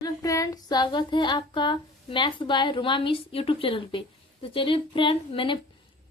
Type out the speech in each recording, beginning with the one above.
Hello friend, स्वागत है आपका maths by Ruma miss YouTube channel पे। तो चलिए फ्रेंड, मैंने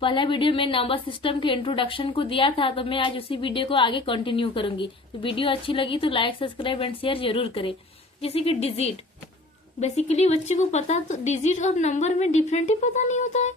पहला वीडियो में नंबर सिस्टम के इंट्रोडक्शन को दिया था, तो मैं आज उसी वीडियो को आगे कंटिन्यू करूंगी। तो वीडियो अच्छी लगी तो लाइक, सब्सक्राइब एंड शेयर जरूर करें। जैसे कि डिजिट, बेसिकली बच्चे को पता तो डिजिट और नंबर में डिफरेंट ही पता नहीं होता है।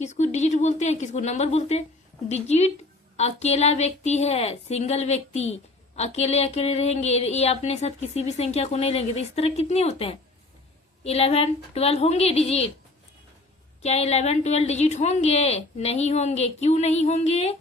किसको डिजिट बोलते हैं, किसको नंबर बोलते हैं। डिजिट अकेला व्यक्ति है, सिंगल व्यक्ति, अकेले अकेले रहेंगे, ये अपने साथ किसी भी संख्या को नहीं लेंगे। तो इस तरह कितने होते हैं? 11, 12 होंगे डिजिट। क्या 11, 12 डिजिट होंगे? नहीं होंगे। क्यों नहीं होंगे?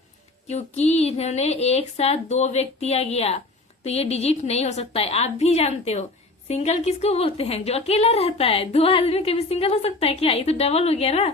क्योंकि इन्होंने एक साथ दो व्यक्ति आ गया, तो ये डिजिट नहीं हो सकता है। आप भी जानते हो सिंगल किसको बोलते हैं? जो अकेला रहता है। दो आदमी कभी सिंगल हो सकता है क्या? ये तो डबल हो गया ना।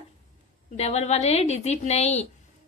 डबल वाले डिजिट नहीं।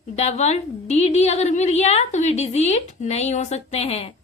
डबल डी अगर मिल गया तो वे डिजिट नहीं हो सकते हैं।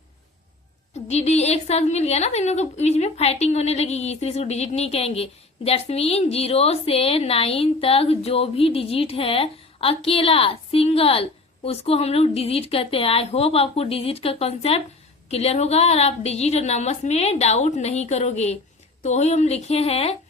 डी एक साथ मिल गया ना तो इन लोगों के बीच में फाइटिंग होने लगेगी, इसलिए इसको डिजिट नहीं कहेंगे। दैट्स मीन 0 से 9 तक जो भी डिजिट है अकेला, सिंगल, उसको हम लोग डिजिट कहते हैं। आई होप आपको डिजिट का कॉन्सेप्ट क्लियर होगा और आप डिजिट और नंबर्स में डाउट नहीं करोगे। तो वही हम लिखे हैं,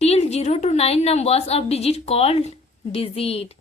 till 0 to 9 numbers of digit called digit.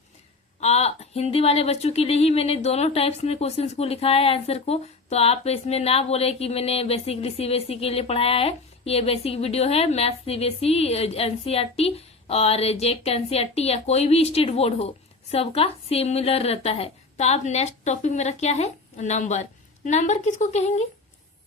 Hindi वाले बच्चों के लिए ही मैंने दोनों टाइप्स में क्वेश्चंस को लिखा है, आंसर को। तो आप इसमें ना बोले कि मैंने बेसिकली सीबीएसई के लिए पढ़ाया है। ये बेसिक वीडियो है, मैथ सीबीएसई, एनसीईआरटी और जेक एनसीईआरटी या कोई भी स्टेट बोर्ड हो, सबका सिमिलर रहता है। तो आप नेक्स्ट टॉपिक मेरा क्या है? नंबर। नंबर किसको कहेंगे?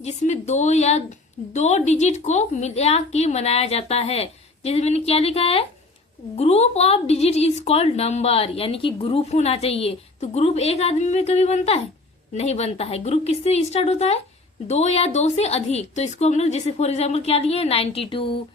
जिसमें दो डिजिट को मिला के बनाया जाता है। जैसे मैंने क्या लिखा है, group of digit is called number, यानी कि ग्रुप होना चाहिए। तो ग्रुप एक आदमी में कभी बनता है? नहीं बनता है। ग्रुप किससे स्टार्ट होता है? 2 या 2 से अधिक। तो इसको हम लोग जैसे फॉर एग्जाम्पल क्या लिए? 92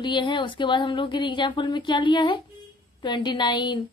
लिए हैं। उसके बाद हम लोग के एग्जाम्पल में क्या लिया है? 29।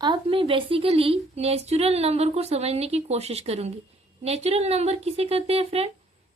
अब मैं बेसिकली नेचुरल नंबर को समझने की कोशिश करूंगी। नेचुरल नंबर किसे कहते हैं फ्रेंड?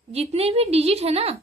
जितने भी डिजिट है ना,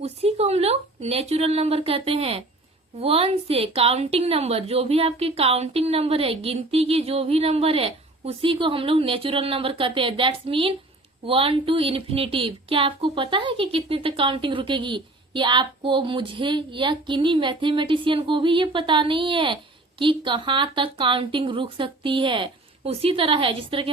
उसी को हम लोग नेचुरल नंबर कहते हैं। 1 से काउंटिंग नंबर, जो भी आपके काउंटिंग नंबर है, गिनती के जो भी नंबर है, उसी को हम लोग नेचुरल नंबर कहते हैं। That's mean 1 to infinitive. क्या आपको पता है कि कितने तक काउंटिंग रुकेगी? ये आपको, मुझे या किन्हीं मैथमेटिशियन को भी ये पता नहीं है कि कहाँ तक काउंटिंग रुक सकती है। उसी तरह है जिस तरह कि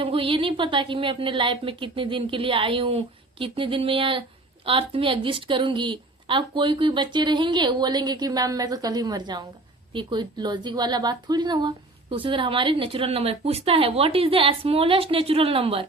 हमको ये नहीं पता कि मैं अपने लाइफ में कितने दिन के लिए आई हूँ, कितने दिन में यहाँ अर्थ में एग्जिस्ट करूंगी। अब कोई बच्चे रहेंगे, वो बोलेंगे कि मैम मैं तो कल ही मर जाऊंगा। ये कोई लॉजिक वाला बात थोड़ी ना हुआ। तो उसी तरह हमारे नेचुरल नंबर पूछता है, what is the smallest natural number.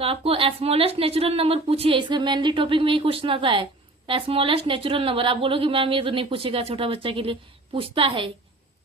तो आपको स्मॉलेस्ट नेचुरल नंबर पूछिए, इसका मेनली टॉपिक में ही क्वेश्चन आता है, स्मॉलेस्ट नेचुरल नंबर। आप बोलोगे मैम ये तो नहीं पूछेगा, छोटा बच्चा के लिए पूछता है,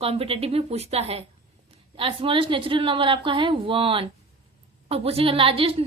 कॉम्पिटेटिव में पूछता है। स्मॉलेस्ट नेचुरल नंबर आपका है 1, और पूछेगा लार्जेस्ट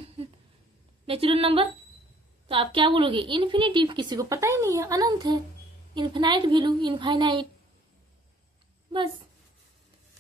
नेचुरल नंबर, तो आप क्या बोलोगे? इन्फिनिटिव। किसी को पता ही नहीं है, अनंत है, इन्फिनाइट वैल्यू, इनफाइनाइट। बस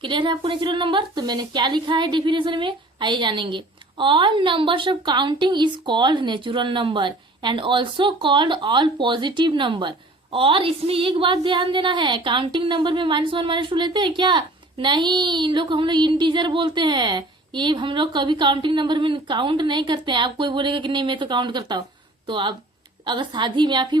क्लियर है आपको नेचुरल नंबर? तो मैंने क्या लिखा है डेफिनेशन में, आइए जानेंगे। All numbers of counting is called natural number and also called all positive number. और इसमें एक बात ध्यान देना है, काउंटिंग नंबर में -1 -2 लेते हैं क्या? नहीं, इन लोग को हम लोग इंटीजर बोलते हैं। ये हम लोग कभी काउंटिंग नंबर में काउंट नहीं करते हैं। आप कोई बोलेगा कि नहीं मैं तो काउंट करता हूँ, तो आप अगर शादी में आप ही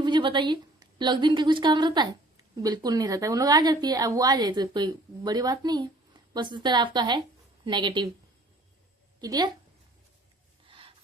मुझे बताइए, लगन का कुछ काम रहता है? बिल्कुल नहीं रहता है। उन लोग आ जाती है, अब वो आ जाए तो कोई बड़ी बात नहीं है। बस इस तरह आपका है नेगेटिव। क्लियर?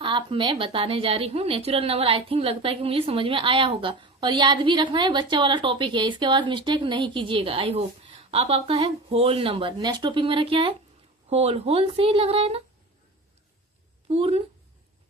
आप मैं बताने जा रही हूँ नेचुरल नंबर। आई थिंक लगता है कि मुझे समझ में आया होगा, और याद भी रखना है, बच्चा वाला टॉपिक है, इसके बाद मिस्टेक नहीं कीजिएगा। I hope. आप आपका है होल नंबर। नेक्स्ट टॉपिक मेरा क्या है? होल से ही लग रहा है ना, पूर्ण,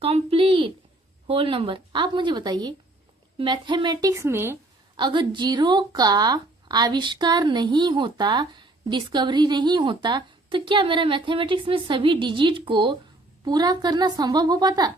कंप्लीट होल नंबर। आप मुझे बताइए, मैथमेटिक्स में अगर 0 का आविष्कार नहीं होता, डिस्कवरी नहीं होता, तो क्या मेरा मैथमेटिक्स में सभी डिजिट को पूरा करना संभव हो पाता?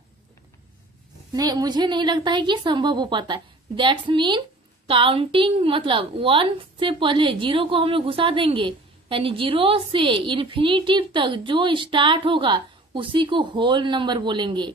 नहीं, मुझे नहीं लगता है कि संभव हो पाता है। दैट्स मीन काउंटिंग, मतलब 1 से पहले 0 को हम लोग घुसा देंगे, यानी 0 से इन्फिनिटिव तक जो स्टार्ट होगा उसी को होल नंबर बोलेंगे।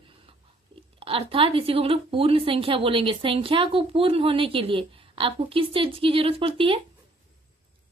अर्थात इसी को हम लोग पूर्ण संख्या बोलेंगे। संख्या को पूर्ण होने के लिए आपको किस चीज की जरूरत पड़ती है?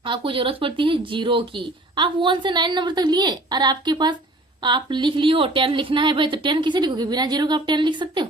आपको जरूरत पड़ती है 0 की। आप 1 से 9 नंबर तक लिए और आपके पास आप लिख लिए हो 10 लिखना है भाई, तो 10 कैसे लिखोगे? बिना जीरो का आप 10 लिख सकते हो?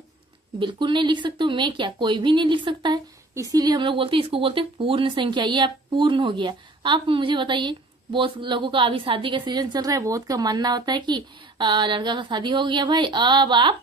बिल्कुल नहीं लिख सकते हो। मैं क्या, कोई भी नहीं लिख सकता है। इसीलिए हम लोग बोलते हैं, इसको बोलते हैं पूर्ण संख्या। ये आप पूर्ण हो गया। आप मुझे बताइए, बहुत लोगों का अभी शादी का सीजन चल रहा है, बहुत का मानना होता है कि लड़का का शादी हो गया भाई, अब आप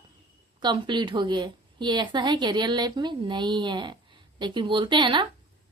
कंप्लीट हो गए। ये ऐसा है कि रियल लाइफ में नहीं है, लेकिन बोलते हैं ना,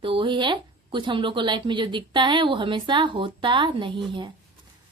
तो वही है। कुछ हम लोग को लाइफ में जो दिखता है वो हमेशा होता नहीं है।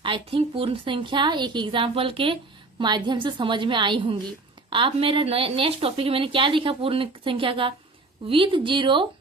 आई थिंक पूर्ण संख्या एक एग्जाम्पल के माध्यम से समझ में आई होंगी। आप मेरा नेक्स्ट टॉपिक मैंने क्या देखा पूर्ण संख्या का, with zero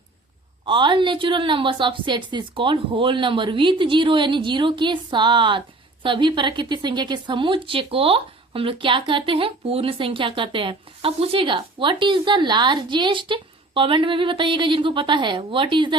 all natural numbers of sets is called whole number. With zero यानी जीरो के साथ सभी प्राकृतिक संख्या के समुच्चय को हम लोग क्या कहते हैं? पूर्ण संख्या कहते हैं। अब पूछेगा what is the largest, comment में भी बताइएगा जिनको पता है, what is the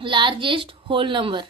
largest whole number.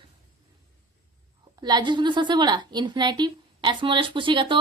Largest मतलब सबसे बड़ा, इन्फिनेटिव। स्मॉलेस्ट पूछेगा तो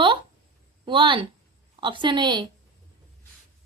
1, option A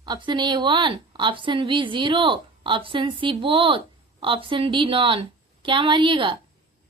1, option B 0, option C both, option D none. क्या मारिएगा?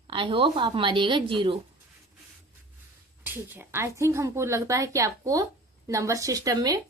आई होप आप मारिएगा 0। ठीक है, आई थिंक हमको लगता है कि आपको नंबर सिस्टम में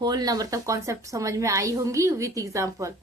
होल नंबर तक कॉन्सेप्ट समझ में आई होंगी विथ एग्जाम्पल।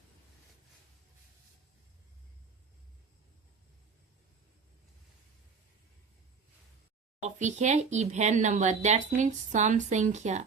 टॉपिक है इवन नंबर, दैट्स मीन्स सम संख्या।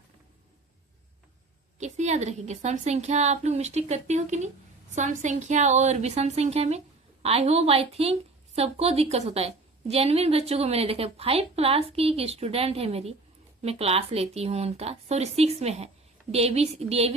कैसे याद रखेंगे सम संख्या? आप लोग मिस्टेक करते हो कि नहीं सम संख्या और विषम संख्या में? आई होप आई थिंक सबको दिक्कत होता है। जेन्युइन बच्चों को मैंने देखा, 5 क्लास की एक स्टूडेंट है मेरी, मैं क्लास लेती हूँ उनका, सॉरी 6 में है, डीएवी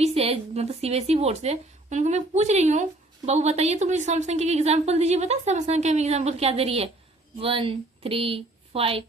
से, मतलब सीबीएसई बोर्ड से। उनको मैं पूछ रही हूँ, बाबू बताइए तो मुझे सम संख्या के एग्जाम्पल दीजिए। पता सम संख्या में एग्जाम्पल क्या दे रही है? 1, 3, 5,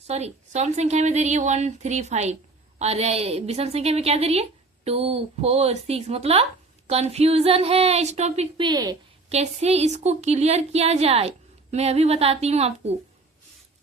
सॉरी सम संख्या में दे रही है 1, 3, 5, और विषम संख्या में क्या दे रही है? 2, 4, 6। मतलब कंफ्यूजन है इस टॉपिक पे, कैसे इसको क्लियर किया जाए मैं अभी बताती हूँ आपको।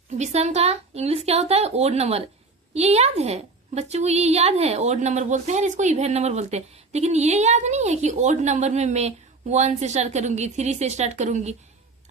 विषम का इंग्लिश क्या होता है? Odd number. ये याद है बच्चों को, ये याद है ओड नंबर बोलते हैं, इसको इवन नंबर बोलते हैं। लेकिन ये याद नहीं है कि ओड नंबर में मैं 1 से स्टार्ट करूंगी, 3 से स्टार्ट करूंगी।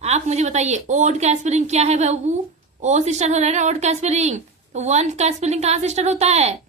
आप मुझे बताइए ओड का स्पेलिंग क्या है बाबू? ओ से स्टार्ट हो रहा है ना ओड का स्पेलिंग, तो 1 का स्पेलिंग कहाँ से स्टार्ट होता है?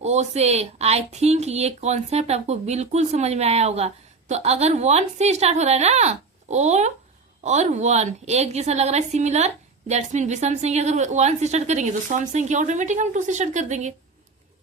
ओ से। आई थिंक ये कॉन्सेप्ट आपको बिल्कुल समझ में आया होगा। तो अगर 1 से स्टार्ट हो रहा है ना, ओ और 1 एक जैसा लग रहा है, सिमिलर, दैट्स मीन विषम संख्या। अगर 1 से स्टार्ट करेंगे तो सम संख्या ऑटोमेटिक हम 2 से स्टार्ट कर देंगे।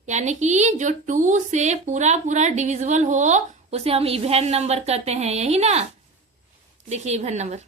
यानी कि जो 2 से पूरा पूरा डिविजिबल हो उसे हम इवन नंबर कहते हैं, यही ना। देखिए even number,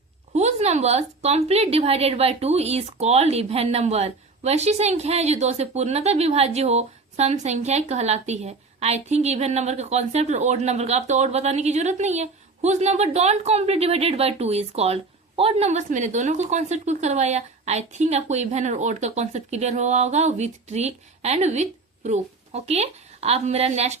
whose numbers complete divided by 2 is called even number। वैसी संख्याएं जो 2 से पूर्णतः विभाज्य हो सम संख्याएं कहलाती है। आई थिंक इवन नंबर का कॉन्सेप्ट और ओड नंबर का, अब तो ओड बताने की जरूरत नहीं है। whose number don't complete divided by 2 is called odd numbers. मैंने दोनों को कॉन्सेप्ट को करवाया। आई थिंक आपको इवन और ओड का कॉन्सेप्ट क्लियर हुआ होगा with trick and with proof. Okay, अब मेरा नेक्स्ट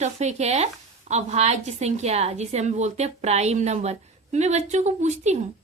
टॉपिक है अभाज्य संख्या, जिसे हम बोलते हैं प्राइम नंबर। मैं बच्चों को पूछती हूँ,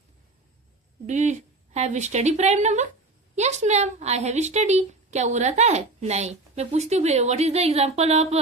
do you have study prime number? Yes ma'am, I have study. क्या वो रहता है? नहीं। मैं पूछती हूँ what is the example of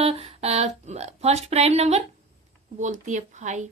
first prime number? बोलती है 5।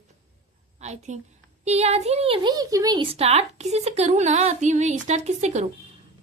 आई थिंक ये याद ही नहीं है भाई कि मैं स्टार्ट किसी से करूँ ना, तो मैं स्टार्ट किससे करूँ?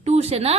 2 से ना।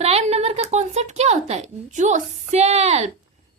प्राइम नंबर का कॉन्सेप्ट क्या होता है? जो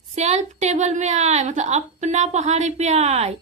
सेल्फ टेबल में आए, मतलब अपना पहाड़े पे आए,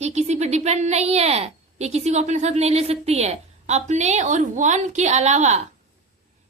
ये किसी पे डिपेंड नहीं है, ये किसी को अपने साथ नहीं ले सकती है। अपने और 1 के अलावा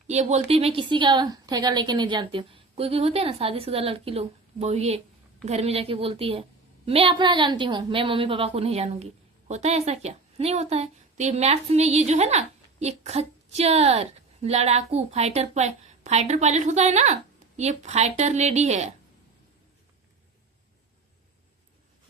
ये बोलती है मैं किसी का ठेका लेके नहीं जानती हूँ। कोई कोई होते हैं ना शादीशुदा लड़की लोग, बहुए घर में जाके बोलती है मैं अपना जानती हूँ, मैं मम्मी पापा को नहीं जानूंगी। होता है ऐसा? क्या नहीं होता है। तो ये मैथ्स में ये जो है ना, ये खच्चर लड़ाकू फाइटर पायलट होता है ना, ये फाइटर लेडी है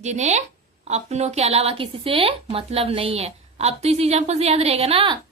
जिन्हें अपनों के अलावा किसी से मतलब नहीं है। अब तो इस एग्जाम्पल से याद रहेगा ना,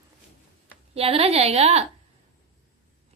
याद रह जाएगा,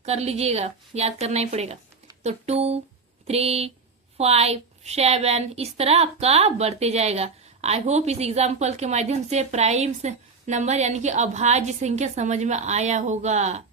कर लीजिएगा, याद करना ही पड़ेगा। तो 2, 3, 5, 7 इस तरह आपका बढ़ते जाएगा। आई होप इस एग्जाम्पल के माध्यम से प्राइम नंबर यानी कि अभाज्य संख्या समझ में आया होगा।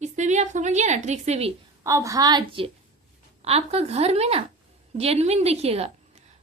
इससे भी आप समझिए ना, ट्रिक से भी। अभाज्य आपका घर में ना जेन्युइन देखिएगा,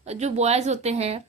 जो बॉयज होते हैं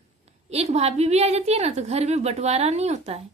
एक भाभी भी आ जाती है ना तो घर में बंटवारा नहीं होता है,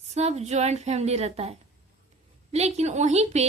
सब जॉइंट फैमिली रहता है। लेकिन वहीं पे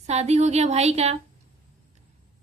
शादी हो गया भाई का,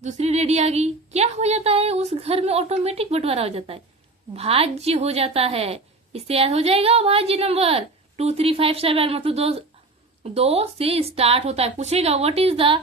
दूसरी लेडी आ गई, क्या हो जाता है उस घर में ऑटोमेटिक बंटवारा हो जाता है, भाज्य हो जाता है। इससे याद हो जाएगा भाज्य नंबर 2357, मतलब दो से स्टार्ट होता है। पूछेगा what is the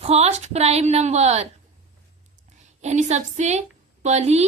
first prime number, यानी सबसे पहली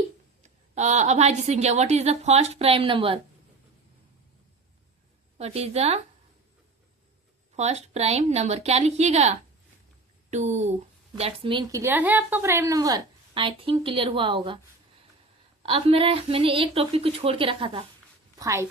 अभाज्य संख्या। What is the first prime number, what is the first prime number, क्या लिखिएगा 2। दैट्स मीन क्लियर है आपका prime number, I think clear हुआ होगा। अब मैंने एक टॉपिक को छोड़ के रखा था 5।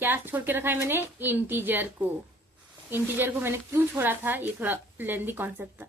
क्या छोड़ के रखा है मैंने, इंटीजर को मैंने क्यों छोड़ा था, ये थोड़ा लेंदी कॉन्सेप्ट था,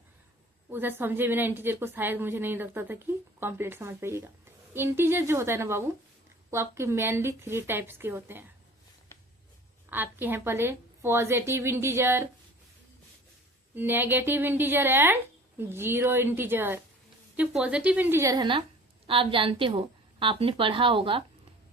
उधर समझे बिना इंटीजर को शायद मुझे नहीं लगता था कि कंप्लीट समझ पाइएगा। इंटीजर जो होता है ना बाबू, वो आपके मेनली 3 टाइप्स के होते हैं। आपके हैं पहले positive integer, negative integer and zero integer. जो पॉजिटिव इंटीजर है ना, आप जानते हो, आपने पढ़ा होगा,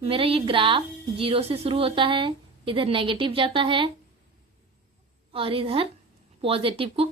मेरा ये ग्राफ 0 से शुरू होता है, इधर नेगेटिव जाता है और इधर पॉजिटिव को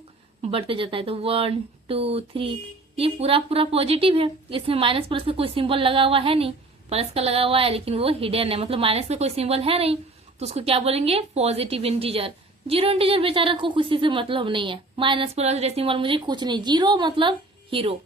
बढ़ते जाता है। तो 1 2 3 ये पूरा पॉजिटिव है, इसमें माइनस प्लस का कोई सिंबल लगा हुआ है नहीं, प्लस का लगा हुआ है लेकिन वो हिडन है, मतलब माइनस का कोई सिंबल है नहीं, तो उसको क्या बोलेंगे, पॉजिटिव इंटीजर। जीरो इंटीजर बेचारा को किसी से मतलब नहीं है, माइनस प्लस डेसिमल मुझे कुछ नहीं, जीरो मतलब हीरो,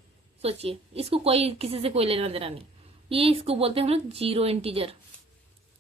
सोचिए, इसको कोई किसी से कोई लेना देना नहीं, ये इसको बोलते हैं हम लोग जीरो इंटीजर।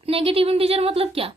नेगेटिव इंटीजर मतलब क्या,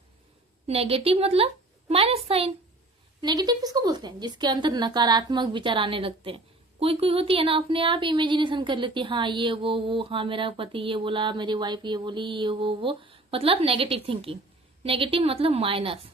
नेगेटिव मतलब माइनस साइन। नेगेटिव किसको बोलते हैं, जिसके अंदर नकारात्मक विचार आने लगते हैं। कोई होती है ना, अपने आप इमेजिनेशन कर लेती है, हाँ ये वो हाँ मेरा पति ये बोला, मेरी वाइफ ये बोली, ये वो मतलब नेगेटिव थिंकिंग। नेगेटिव मतलब माइनस,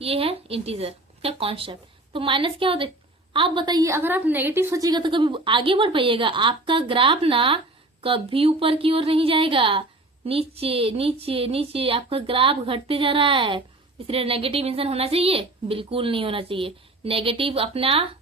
ये है इंटीजर का कॉन्सेप्ट। तो माइनस क्या होता है, आप बताइए, अगर आप नेगेटिव सोचिएगा तो कभी आगे बढ़ पाइएगा, आपका ग्राफ ना कभी ऊपर की ओर नहीं जाएगा, नीचे नीचे नीचे आपका ग्राफ घटते जा रहा है। इसलिए नेगेटिव इंसान होना चाहिए, बिल्कुल नहीं होना चाहिए। नेगेटिव अपना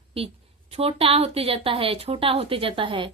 छोटा होते जाता है।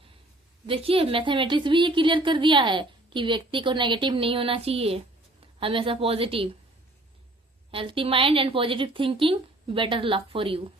देखिए मैथमेटिक्स भी ये क्लियर कर दिया है कि व्यक्ति को नेगेटिव नहीं होना चाहिए, हमेशा positive. Healthy mind and positive thinking, better luck for you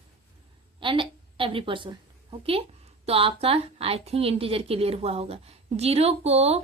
and every person. Okay, तो आपका आई थिंक इंटीजर क्लियर हुआ होगा। जीरो को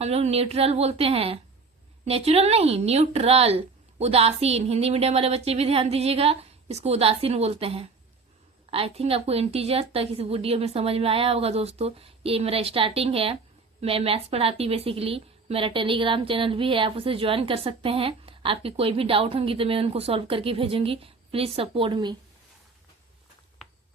हम लोग न्यूट्रल बोलते हैं, नेचुरल नहीं, न्यूट्रल, उदासीन। हिंदी मीडियम वाले बच्चे भी ध्यान दीजिएगा, इसको उदासीन बोलते हैं। आई थिंक आपको इंटीजर तक इस वीडियो में समझ में आया होगा दोस्तों। ये मेरा स्टार्टिंग है, मैं मैथ्स पढ़ाती बेसिकली, मेरा टेलीग्राम चैनल भी है, आप उसे ज्वाइन कर सकते हैं। आपकी कोई भी डाउट होंगी तो मैं उनको सॉल्व करके भेजूंगी, प्लीज सपोर्ट मी।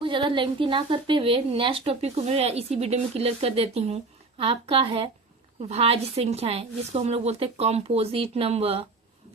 ज्यादा लेंथी ना करते हुए नेक्स्ट टॉपिक को मैं इसी वीडियो में क्लियर कर देती हूँ। आपका है भाज्य संख्याएं, जिसको हम लोग बोलते हैं कंपोजिट नंबर।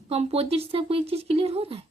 कंपोजिट से आपको एक चीज क्लियर हो रहा है,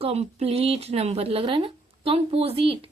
कंप्लीट नंबर लग रहा है ना, कंपोजिट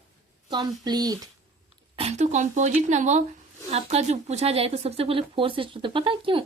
कंप्लीट। तो कंपोजिट नंबर आपका जो पूछा जाए तो सबसे पहले 4 से होता है, पता है क्यों,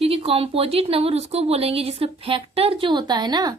क्योंकि कंपोजिट नंबर उसको बोलेंगे जिसका फैक्टर जो होता है ना,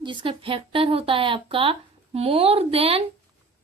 जिसका फैक्टर होता है आपका मोर देन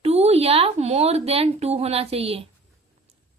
2 या मोर देन 2 होना चाहिए,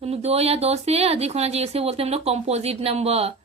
2 या 2 से अधिक होना चाहिए, उसे बोलते हैं हम लोग कंपोजिट नंबर।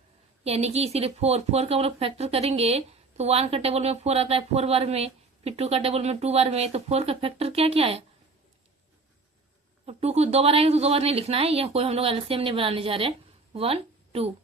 यानी कि इसीलिए 4 का हम लोग फैक्टर करेंगे तो 1 का टेबल में 4 आता है 4 बार में, फिर 2 का टेबल में 2 बार में, तो 4 का फैक्टर क्या क्या आया। अब 2 को 2 बार आएगा तो 2 बार नहीं लिखना है, यह कोई हम लोग एलसीएम नहीं बनाने जा रहे हैं। 1 2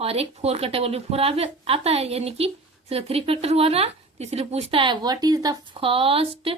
और एक 4 का टेबल में 4 आता है, यानी कि इसका 3 फैक्टर हुआ ना, तो इसलिए पूछता है what is the first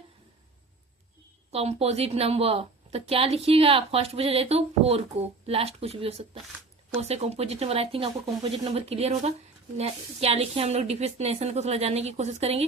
composite number. तो क्या लिखिएगा, फर्स्ट पूछा जाए तो 4 को, लास्ट कुछ भी हो सकता है, 4 से कंपोजिट नंबर। आई थिंक आपको कंपोजिट नंबर क्लियर होगा। क्या लिखे हम लोग डिफिनेशन को थोड़ा जानने की कोशिश करेंगे।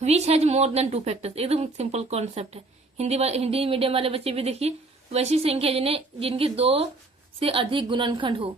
Which has more than 2 factors, एकदम सिंपल कॉन्सेप्ट है। हिंदी मीडियम वाले बच्चे भी देखिए, वैसी संख्या जिनके 2 से अधिक गुणनखंड हो।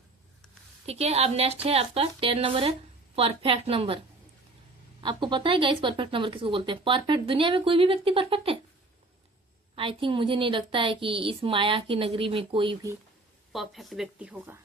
ठीक है, अब नेक्स्ट है आपका 10 नंबर है परफेक्ट नंबर। आपको पता है गाइस परफेक्ट नंबर किसको बोलते हैं। परफेक्ट, दुनिया में कोई भी व्यक्ति परफेक्ट है? आई थिंक मुझे नहीं लगता है कि इस माया की नगरी में कोई भी परफेक्ट व्यक्ति होगा।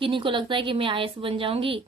किन्हीं को लगता है कि मैं आईएएस बन जाऊंगी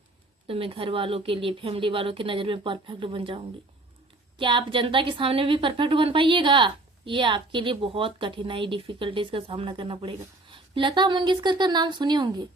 तो मैं घर वालों के लिए, फैमिली वालों की नजर में परफेक्ट बन जाऊंगी। क्या आप जनता के सामने भी परफेक्ट बन पाइएगा? ये आपके लिए बहुत कठिनाई, डिफिकल्टीज का सामना करना पड़ेगा। लता मंगेशकर का नाम सुने होंगे।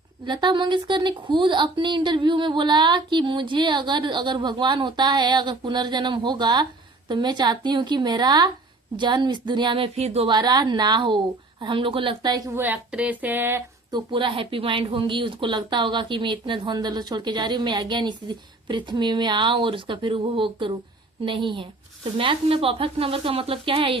लता मंगेशकर ने खुद अपने इंटरव्यू में बोला कि मुझे अगर भगवान होता है, अगर पुनर्जन्म होगा, तो मैं चाहती हूँ कि मेरा जन्म इस दुनिया में फिर दोबारा ना हो। और हम लोग को लगता है कि वो एक्ट्रेस है तो पूरा हैप्पी माइंड होंगी, उसको लगता होगा कि मैं इतना धन दौलत छोड़ के जा रही हूँ, मैं अज्ञान इसी पृथ्वी में आऊं और उसका फिर उपभोग करूं। नहीं है। तो मैथ में परफेक्ट नंबर का मतलब क्या है, ये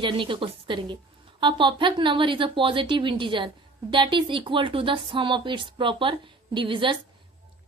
जानने की कोशिश करेंगे। A perfect number is a positive integer that is equal to the sum of its proper divisors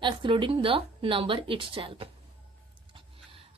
excluding the number itself.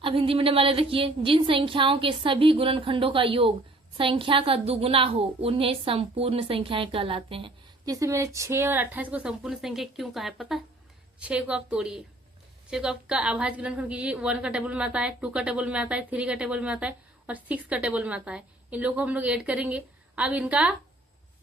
अब हिंदी मीडियम वाले देखिए, जिन संख्याओं के सभी गुणनखंडों का योग संख्या का दुगुना हो उन्हें संपूर्ण संख्याएं कहलाते हैं। जैसे मैंने 6 और 28 को संपूर्ण संख्या क्यों कहा है पता है? 6 को आप तोड़िए, 6 को आपका अभाज्य गुणनखंड कीजिए, 1 का टेबल में आता है, 2 का टेबल में आता है, 3 का टेबल में आता है और 6 का टेबल में आता है। इन लोगों को हम लोग ऐड करेंगे। अब इनका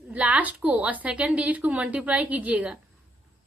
लास्ट को और सेकेंड डिजिट को मल्टीप्लाई कीजिएगा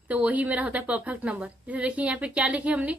तो वही मेरा होता है परफेक्ट नंबर। जैसे देखिए यहाँ पे क्या लिखे हमने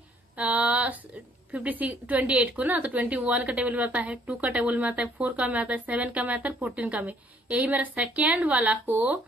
28 को ना, तो 21 का टेबल में आता है, 2 का टेबल में आता है, 4 का में आता है, 7 का में आता है, 14 का में। यही मेरा सेकेंड वाला को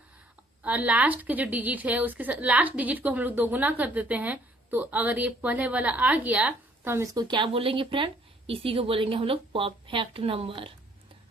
लास्ट के जो डिजिट है उसके लास्ट डिजिट को हम लोग दोगुना कर देते हैं। तो अगर ये पहले वाला आ गया तो हम इसको क्या बोलेंगे फ्रेंड? इसी को बोलेंगे हम लोग परफेक्ट नंबर।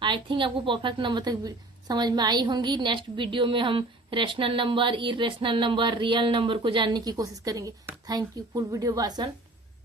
आई थिंक आपको परफेक्ट नंबर तक समझ में आई होंगी। नेक्स्ट वीडियो में हम rational number, irrational number, real number को जानने की कोशिश करेंगे। Thank you. फुल वीडियो भाषण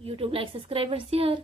YouTube like, subscribe and share.